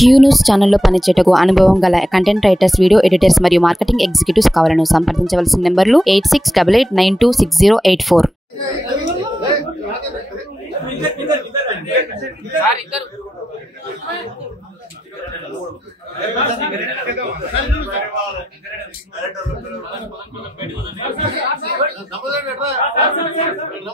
Q news ఛానల్లో పనిచేయటకు అనుభవం గల కంటెంట్ రైటర్స్, వీడియో ఎడిటర్స్ మరియు మార్కెటింగ్ ఎగ్జిక్యూటివ్స్ కావాలను సంప్రదించవలసిన నెంబర్లు 8688926084.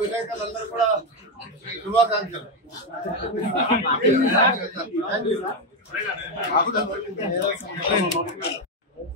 విలేకరులందరూ కూడా శుభాకాంక్షలు.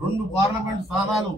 రెండు పార్లమెంట్ స్థానాలు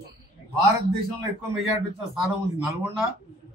భారతదేశంలో ఎక్కువ మెజార్టీ ఇచ్చిన స్థానం ఉంది నల్గొండ.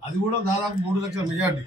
అది కూడా దాదాపు 3 లక్షల మెజార్టీ.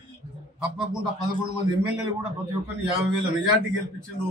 తప్పకుండా 11 మంది ఎమ్మెల్యేలు కూడా ప్రతి ఒక్కరిని 50,000 మెజార్టీ గెలిపించిండు.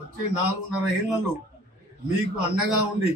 వచ్చే 4.5 ఏళ్లలో మీకు అండగా ఉండి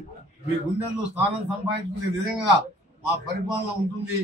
మీ గుండెల్లో స్థానం సంపాదించుకునే విధంగా మా పరిపాలన ఉంటుంది.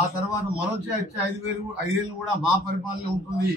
ఆ తర్వాత మరొచ్చే 5 ఏళ్ళు కూడా మా పరిపాలన ఉంటుంది,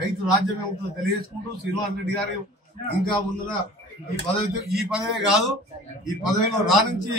రైతు రాజ్యమే ఉంటుంది తెలియజేసుకుంటూ శ్రీనివాస్ రెడ్డి గారు ఇంకా ముందుగా ఈ పదవే కాదు, ఈ పదవిలో రాణించి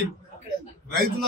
రైతుల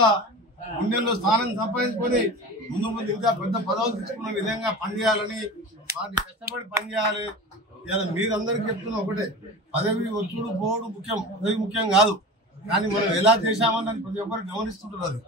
గుండెల్లో స్థానం సంపాదించుకొని ముందు ఇంకా పెద్ద పదవులు తెచ్చుకున్న విధంగా పనిచేయాలని, వాటిని కష్టపడి పనిచేయాలి. ఇలా మీరందరికీ చెప్తున్న ఒకటే, పదవి వచ్చుడు పోవడం ముఖ్యం, పదవి ముఖ్యం కాదు. కానీ మనం ఎలా చేశామని ప్రతి ఒక్కరు గమనిస్తుంటున్నారు.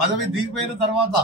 పదవి దిగిపోయిన తర్వాత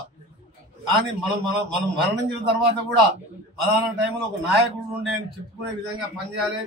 కానీ మనం మరణించిన తర్వాత కూడా ఫలానా టైంలో ఒక నాయకుడు ఉండే అని చెప్పుకునే విధంగా పనిచేయాలి.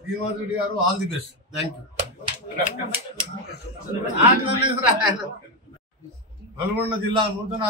శ్రీనివాస్ రెడ్డి గారు, all the best. Thank you. Nalgonda జిల్లా నూతన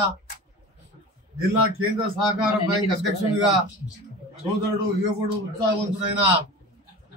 జిల్లా కేంద్ర సహకార బ్యాంక్ అధ్యక్షుడిగా సోదరుడు, యువకుడు, ఉత్సాహవంతుడైన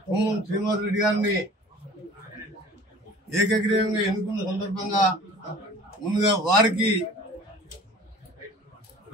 కుమ్మం శ్రీనివాస్ రెడ్డి గారిని ఏకగ్రీవంగా ఎన్నుకున్న సందర్భంగా ముందుగా వారికి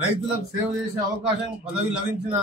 రైతులకు సేవ చేసే అవకాశం పదవి లభించిన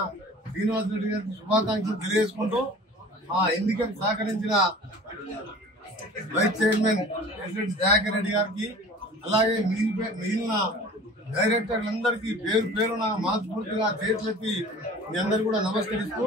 శ్రీనివాస్ రెడ్డి గారికి శుభాకాంక్షలు తెలియజేసుకుంటూ, ఆ ఎన్నికకు సహకరించిన vice chairman president Dayakar Reddy గారికి, అలాగే మిగిలిన డైరెక్టర్లందరికీ పేరు పేరున మనస్ఫూర్తిగా చేతులెత్తి మీ అందరూ కూడా నమస్కరిస్తూ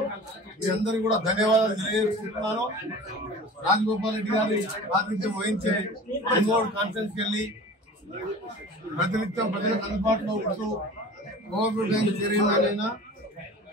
మీ అందరికీ కూడా ధన్యవాదాలు తెలియజేస్తున్నాను. రాజగోపాల్ రెడ్డి గారి ప్రాతినిధ్యం వహించే ఎన్నోడు కాన్ఫరెన్స్కి వెళ్ళి ప్రతినిత్యం ప్రజలకు అందుబాటులో ఉంటూ కోఆపరేటివ్ బ్యాంక్ చైర్మన్ అయినా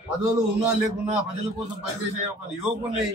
పదవులు ఉన్నా లేకున్నా ప్రజల కోసం పనిచేసే ఒక యువకుని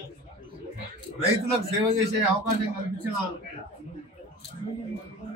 రైతులకు సేవ చేసే అవకాశం కల్పించిన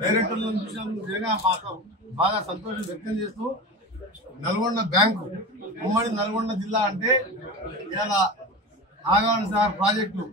డైరెక్టర్లను చూసినా మాకు బాగా సంతోషం వ్యక్తం చేస్తూ, నల్గొండ బ్యాంకు ఉమ్మడి నల్గొండ జిల్లా అంటే ఇలా ఆగాన్ సార్ ప్రాజెక్టు,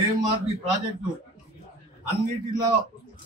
ఏఎంఆర్పి ప్రాజెక్టు అన్నిటిలో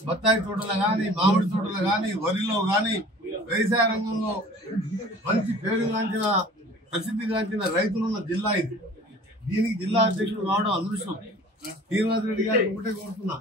బత్తాయి తోటలు కానీ, మామిడి తోటలు కానీ, వరిలో కానీ, వ్యవసాయ రంగంలో మంచి పేరుగాంచిన ప్రసిద్ధిగాంచిన రైతులున్న జిల్లా ఇది. దీనికి జిల్లా అధ్యక్షుడు కావడం అదృష్టం. శ్రీనివాస్ రెడ్డి గారికి ఒకటే కోరుతున్నా,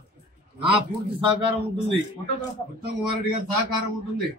నా పూర్తి సహకారం ఉంటుంది, ఉత్తమ్ కుమార్ రెడ్డి గారి సహకారం ఉంటుంది,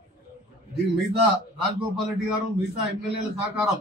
దీని మిగతా రాజగోపాల్ రెడ్డి గారు, మిగతా ఎమ్మెల్యేల సహకారం,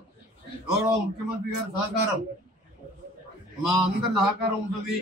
గౌరవ ముఖ్యమంత్రి గారి సహకారం, మా అందరి సహకారం ఉంటుంది.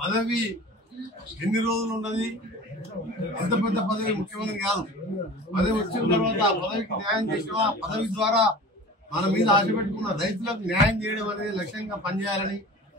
పదవి ఎన్ని రోజులు ఉన్నది, ఎంత పెద్ద పదవి ముఖ్యమంత్రి కాదు. పదవి వచ్చిన తర్వాత ఆ పదవికి న్యాయం చేసిన పదవి ద్వారా మన మీద ఆశ పెట్టుకున్న రైతులకు న్యాయం చేయడం అనేది లక్ష్యంగా పనిచేయాలని,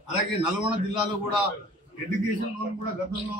అలాగే నల్గొండ జిల్లాలో కూడా ఎడ్యుకేషన్ లోన్ కూడా గతంలో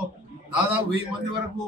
దాదాపు 1000 మంది వరకు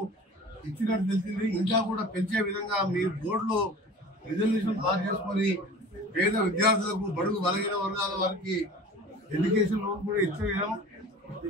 ఇచ్చినట్టు తెలిసింది. ఇంకా కూడా పెంచే విధంగా మీ బోర్డులో రిజల్యూషన్ పాస్ చేసుకొని పేద విద్యార్థులకు, బడుగు బలహీన వర్గాల వారికి ఎడ్యుకేషన్ లోన్ కూడా ఇచ్చేయడం,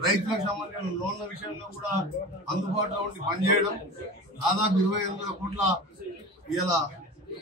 రైతులకు సంబంధించిన లోన్ల విషయంలో కూడా అందుబాటులో ఉండి పనిచేయడం, దాదాపు 28,000 కోట్ల ఇలా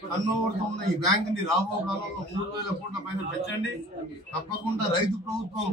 టర్నోవర్తో ఉన్న ఈ బ్యాంకుని రాబో కాలంలో 3,000 కోట్ల పైన పెంచండి. తప్పకుండా రైతు ప్రభుత్వం,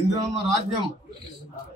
ఇంద్రమ్మ రాజ్యం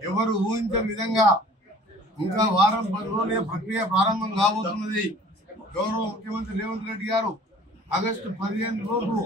ఎవరు ఊహించని విధంగా ఇంకా వారం 10 రోజులే ప్రక్రియ ప్రారంభం కాబోతున్నది. గౌరవ ముఖ్యమంత్రి రేవంత్ రెడ్డి గారు ఆగస్టు 15 లోపు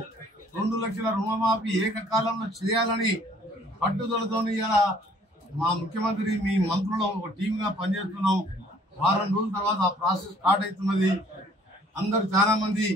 2 లక్షల రుణమాఫీ ఏకకాలంలో చేయాలని పట్టుదలతో ఇలా మా ముఖ్యమంత్రి, మీ మంత్రులు ఒక టీంగా పనిచేస్తున్నాం. వారం రోజుల తర్వాత ఆ ప్రాసెస్ స్టార్ట్ అవుతున్నది. అందరు చాలా మంది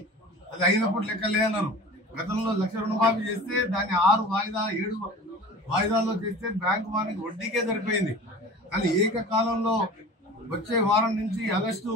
అది అయినప్పుడు లెక్కలే అన్నారు. గతంలో 1 లక్ష రుణమాఫీ చేస్తే దాన్ని 6 వాయిదా 7 వాయిదాల్లో చేస్తే బ్యాంకు వారికి వడ్డీకే సరిపోయింది. కానీ ఏకకాలంలో వచ్చే వారం నుంచి ఆగస్టు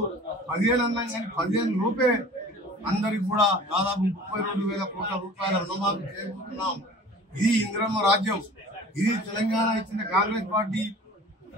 15 అన్నాం, కానీ 15 లోపే అందరికి కూడా దాదాపు 32,000 కోట్ల రూపాయల రుణమాఫీ చేయబోతున్నాం. ఇది ఇంద్రమ్మ రాజ్యం. ఇది తెలంగాణ ఇచ్చిన కాంగ్రెస్ పార్టీ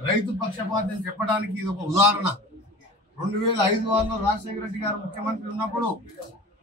రైతు పక్షపాతం చెప్పడానికి ఇది ఒక ఉదాహరణ. 2005లో రాజశేఖర రెడ్డి గారు ముఖ్యమంత్రి ఉన్నప్పుడు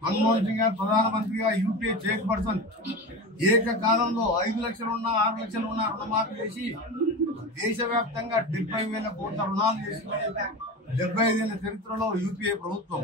మన్మోహన్ సింగ్ గారు ప్రధానమంత్రిగా యూపీఏ చైర్పర్సన్ ఏకకాలంలో 5 లక్షలు ఉన్నా 6 లక్షలు ఉన్నా రుణమాఫీ చేసి దేశవ్యాప్తంగా 70,000 కోట్ల రుణాలు చేసి 75 ఏళ్ల చరిత్రలో యూపీఏ ప్రభుత్వం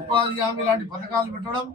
ఉపాధి హామీ లాంటి పథకాలు పెట్టడం,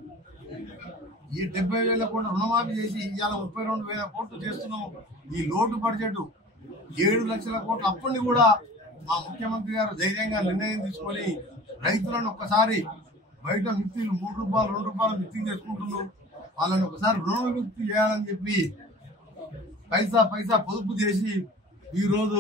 ఈ 70,000 కోట్ల రుణమాఫీ చేసి ఇవాళ 32,000 కోట్లు చేస్తున్నాం. ఈ లోటు బడ్జెట్ 7 లక్షల కోట్ల అప్పుని కూడా మా ముఖ్యమంత్రి గారు ధైర్యంగా నిర్ణయం తీసుకొని రైతులను ఒక్కసారి బయట మిత్తులు 3 రూపాయలు 2 రూపాయలు మిత్తి చేసుకుంటున్నారు, వాళ్ళని ఒకసారి రుణ విముక్తి చేయాలని చెప్పి పైసా పొదుపు చేసి ఈరోజు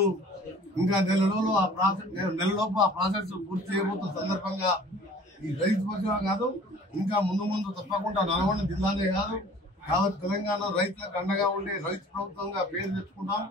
ఇంకా నెలలోపు ఆ ప్రాసెస్ పూర్తి చేయబోతున్న సందర్భంగా ఈ రైతు పక్షులు కాదు, ఇంకా ముందు తప్పకుండా నల్గొండ జిల్లానే కాదు యావత్ తెలంగాణ రైతులకు అండగా ఉండే రైతు ప్రభుత్వంగా పేరు తెచ్చుకుంటాం.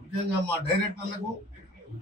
ముఖ్యంగా మా డైరెక్టర్లకు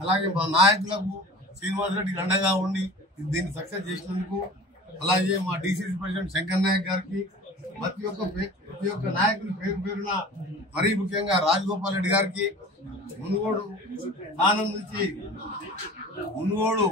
అలాగే మా నాయకులకు శ్రీనివాస్ రెడ్డికి అండగా ఉండి దీన్ని సక్సెస్ చేసినందుకు, అలాగే మా డిసిసి ప్రెసిడెంట్ శంకర్ నాయక్ గారికి, ప్రతి ఒక్క నాయకుని పేరున మరీ ముఖ్యంగా రాజగోపాల్ రెడ్డి గారికి, మునుగోడు స్థానం నుంచి మునుగోడు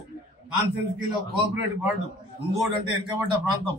కాన్స్టిట్యున్సీలో కోఆపరేటివ్ వార్డు, మునుగోడు అంటే వెనుకబడ్డ ప్రాంతం,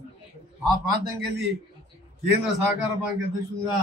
ఆ ప్రాంతంకి వెళ్ళి కేంద్ర సహకార బ్యాంక్ అధ్యక్షుడిగా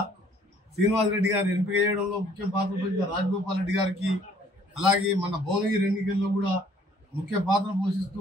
శ్రీనివాస్ రెడ్డి గారు ఎంపిక చేయడంలో ముఖ్య పాత్ర పోషించిన రాజగోపాల్ రెడ్డి గారికి, అలాగే మన భువనగిరి ఎన్నికల్లో కూడా ముఖ్య పాత్ర పోషిస్తూ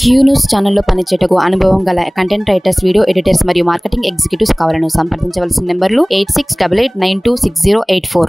క్యూ న్యూస్ ఛానల్లో పనిచేయటకు అనుభవం గల కంటెంట్ రైటర్స్, వీడియో ఎడిటర్స్ మరియు మార్కెటింగ్ ఎగ్జిక్యూటివ్స్ కావాలను సంప్రదించవలసిన నెంబర్లు 8688926084.